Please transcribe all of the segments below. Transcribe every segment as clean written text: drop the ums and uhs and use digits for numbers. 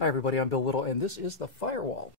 Hi everybody, I'm Bill Whittle, and this is The Firewall.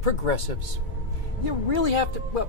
Progressives. You really have to, well,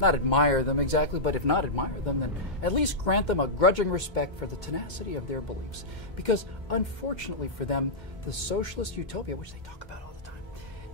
not admire them exactly, but if not admire them, then at least grant them a grudging respect for the tenacity of their beliefs. Because unfortunately for them, the socialist utopia, which they talk about all the time,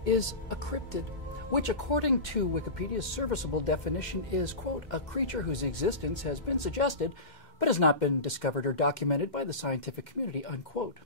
is a cryptid, which according to Wikipedia's serviceable definition is, quote, a creature whose existence has been suggested, but has not been discovered or documented by the scientific community, unquote.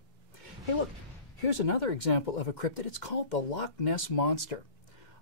Hey look, here's another example of a cryptid. It's called the Lago Ness monster.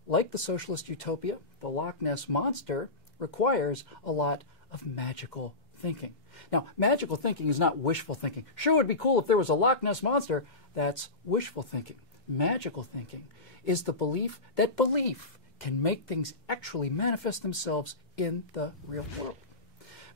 Like the socialist utopia, the Lago Ness monster requires a lot of magical thinking. Now, magical thinking is not wishful thinking. Sure would be cool if there was a Lago Ness monster. That's wishful thinking. Magical thinking is the belief that belief can make things actually manifest themselves in the real world.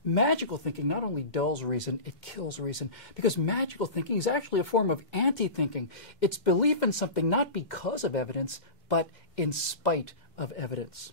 Magical thinking not only dulls reason, it kills reason, because magical thinking is actually a form of anti-thinking. It's belief in something not because of evidence, but in spite of evidence.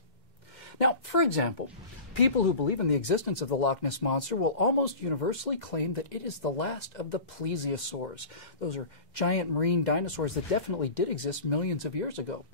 Now, for example, people who believe in the existence of the Lago Ness monster will almost universally claim that it is the last of the plesiosaurs. Those are giant marine dinosaurs that definitely did exist millions of years ago.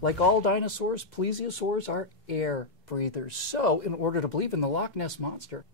Like all dinosaurs, plesiosaurs are air breathers. So, in order to believe in the Lago Ness monster,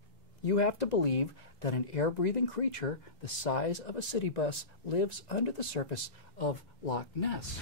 you have to believe that an air-breathing creature the size of a city bus lives under the surface of Lago Ness.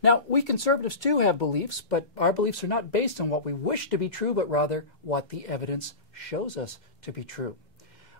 Now, we conservatives too have beliefs, but our beliefs are not based on what we wish to be true, but rather what the evidence shows us to be true.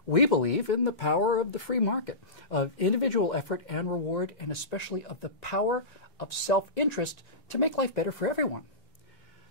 We believe in the power of the free market, of individual effort and reward, and especially of the power of self-interest to make life better for everyone.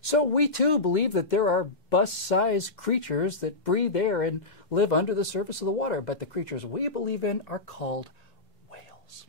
So we too believe that there are bus-sized creatures that breathe air and live under the surface of the water, but the creatures we believe in are called whales.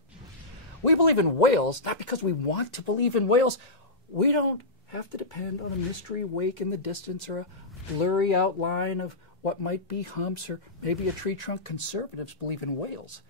We believe in whales not because we want to believe in whales. We don't have to depend on a mystery wake in the distance or a blurry outline of what might be humps or maybe a tree trunk. Conservatives believe in whales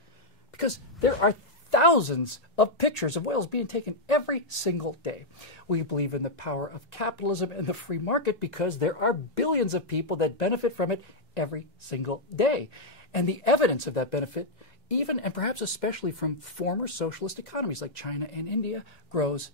because there are thousands of pictures of whales being taken every single day. We believe in the power of capitalism and the free market because there are billions of people that benefit from it every single day. And the evidence of that benefit, even and perhaps especially from former socialist economies like China and India, grows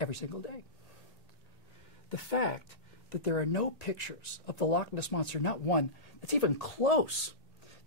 every single day. The fact that there are no pictures of the Lago Ness monster, not one, that's even close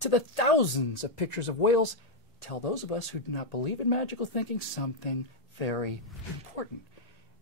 to the thousands of pictures of whales, tell those of us who do not believe in magical thinking something very important.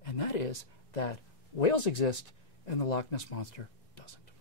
And that is that whales exist and the Lago Ness monster doesn't.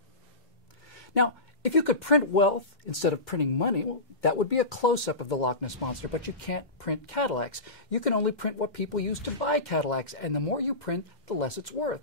Now, if you could print wealth instead of printing money, well, that would be a close-up of the Lago Ness monster, but you can't print Cadillacs. You can only print what people use to buy Cadillacs, and the more you print, the less it's worth.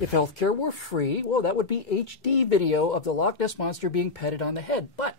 If healthcare were free, well, that would be HD video of the Lago Ness monster being petted on the head. But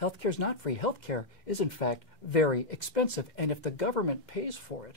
healthcare is not free. Healthcare is, in fact, very expensive. And if the government pays for it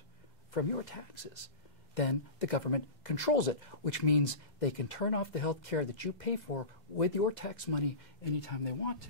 from your taxes, then the government controls it, which means they can turn off the healthcare that you pay for with your tax money anytime they want to.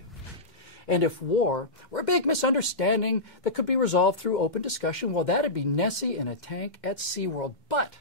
And if war were a big misunderstanding that could be resolved through open discussion, well, that'd be Nessie in a tank at SeaWorld. But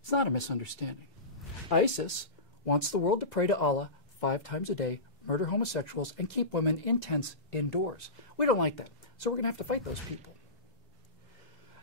it's not a misunderstanding. ISIS wants the world to pray to Allah 5 times a day, murder homosexuals, and keep women in tents indoors. We don't like that, so we're going to have to fight those people.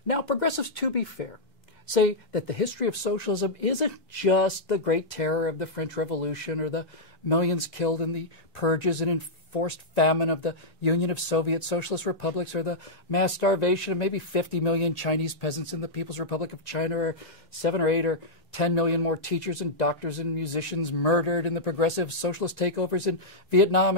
Now, progressives, to be fair, say that the history of socialism isn't just the Great Terror of the French Revolution or the millions killed in the purges and enforced famine of the Union of Soviet Socialist Republics or the mass starvation of maybe 50 million Chinese peasants in the People's Republic of China or 7 or 8 or 10 million more teachers and doctors and musicians murdered in the progressive socialist takeovers in Vietnam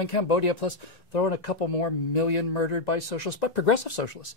and Cambodia, plus throw in a couple more million murdered by socialists, but progressive socialists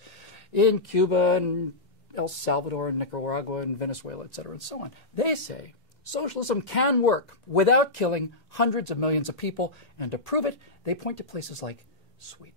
in Cuba and El Salvador and Nicaragua and Venezuela, etc., and so on. They say socialism can work without killing hundreds of millions of people, and to prove it, they point to places like Sweden.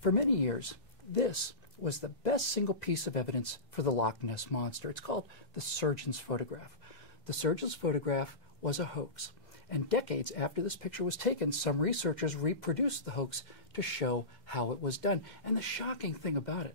For many years, this was the best single piece of evidence for the Lago Ness monster. It's called the surgeon's photograph. The surgeon's photograph was a hoax. And decades after this picture was taken, some researchers reproduced the hoax to show how it was done. And the shocking thing about it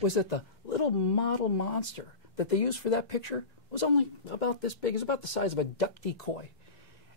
was that the little model monster that they used for that picture was only about this big. It was about the size of a duck decoy.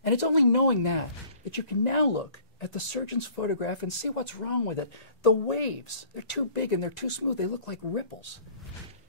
And it's only knowing that you can now look at the surgeon's photograph and see what's wrong with it. The waves, they're too big and they're too smooth. They look like ripples.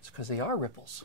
It's because they are ripples.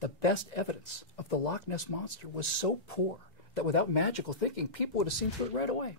The best evidence of the Loch Ness Monster was so poor that without magical thinking, people would have seen through it right away.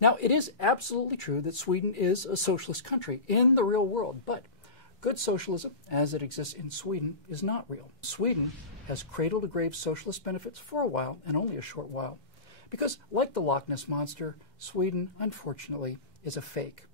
Now, it is absolutely true that Sweden is a socialist country in the real world, but good socialism, as it exists in Sweden, is not real. Sweden has cradle-to-grave socialist benefits for a while, and only a short while, because, like the Loch Ness Monster, Sweden, unfortunately, is a fake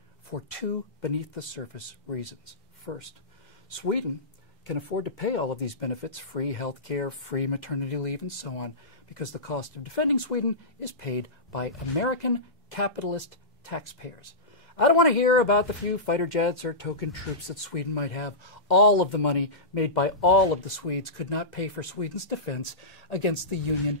for two beneath-the-surface reasons. First, Sweden can afford to pay all of these benefits, free health care, free maternity leave, and so on, because the cost of defending Sweden is paid by American capitalist taxpayers. I don't want to hear about the few fighter jets or token troops that Sweden might have. All of the money made by all of the Swedes could not pay for Sweden's defense against the Union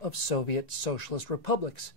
of Soviet Socialist Republics.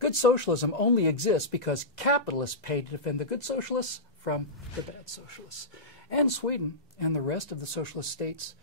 Good socialism only exists because capitalists pay to defend the good socialists from the bad socialists. And Sweden and the rest of the socialist states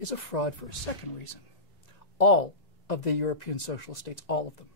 is a fraud for a second reason. All of the European socialist states, all of them,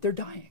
they're dying.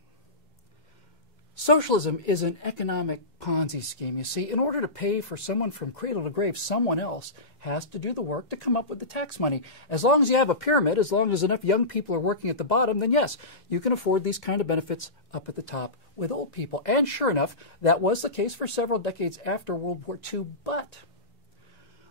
Socialism is an economic Ponzi scheme, you see. In order to pay for someone from cradle to grave, someone else has to do the work to come up with the tax money. As long as you have a pyramid, as long as enough young people are working at the bottom, then yes, you can afford these kind of benefits up at the top with old people. And sure enough, that was the case for several decades after World War II. But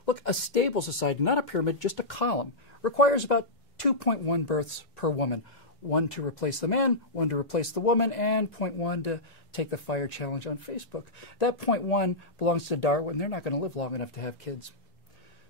look, a stable society, not a pyramid, just a column, requires about 2.1 births per woman. 1 to replace the man, 1 to replace the woman, and 0.1 to take the fire challenge on Facebook. That 0.1 belongs to Darwin. They're not going to live long enough to have kids.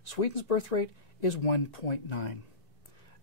Sweden's birth rate is 1.9.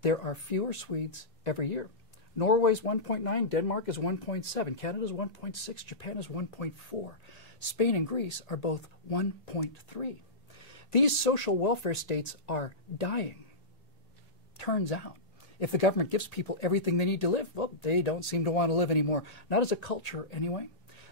There are fewer Swedes every year. Norway's 1.9, Denmark is 1.7, Canada's 1.6, Japan is 1.4. Spain and Greece are both 1.3. These social welfare states are dying. Turns out, if the government gives people everything they need to live, well, they don't seem to want to live anymore. Not as a culture, anyway.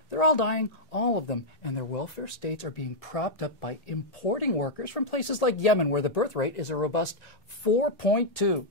They're all dying, all of them, and their welfare states are being propped up by importing workers from places like Yemen, where the birth rate is a robust 4.2.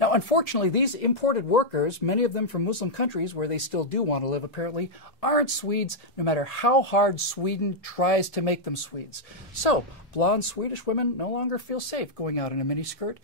Now, unfortunately, these imported workers, many of them from Muslim countries where they still do want to live, apparently, aren't Swedes, no matter how hard Sweden tries to make them Swedes. So, blonde Swedish women no longer feel safe going out in a miniskirt.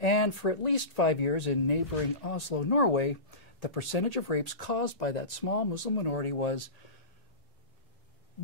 And for at least 5 years in neighboring Oslo, Norway, the percentage of rapes caused by that small Muslim minority was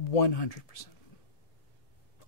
100%.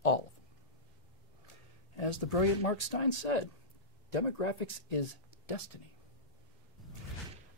All of them. As the brilliant Mark Stein said, demographics is destiny.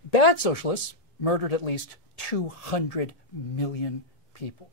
Bad socialists murdered at least 200 million people.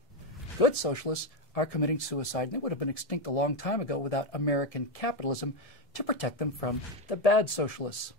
Good socialists are committing suicide, and they would have been extinct a long time ago without American capitalism to protect them from the bad socialists.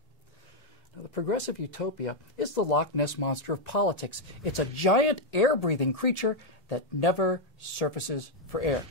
Now, the progressive utopia is the Loch Ness Monster of politics. It's a giant air-breathing creature that never surfaces for air.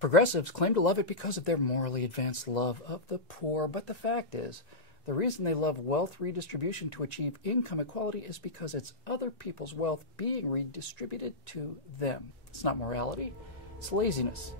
Progressives claim to love it because of their morally advanced love of the poor, but the fact is, the reason they love wealth redistribution to achieve income equality is because it's other people's wealth being redistributed to them. It's not morality, it's laziness,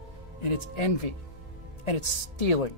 and it's envy, and it's stealing.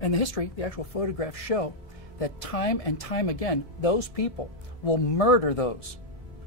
And the history, the actual photographs show that time and time again, those people will murder those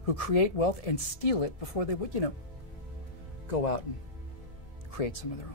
who create wealth and steal it before they would, go out and create some of their own.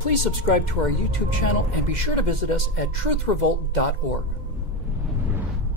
Please subscribe to our YouTube channel and be sure to visit us at truthrevolt.org.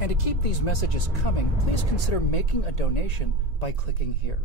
And to keep these messages coming, please consider making a donation by clicking here.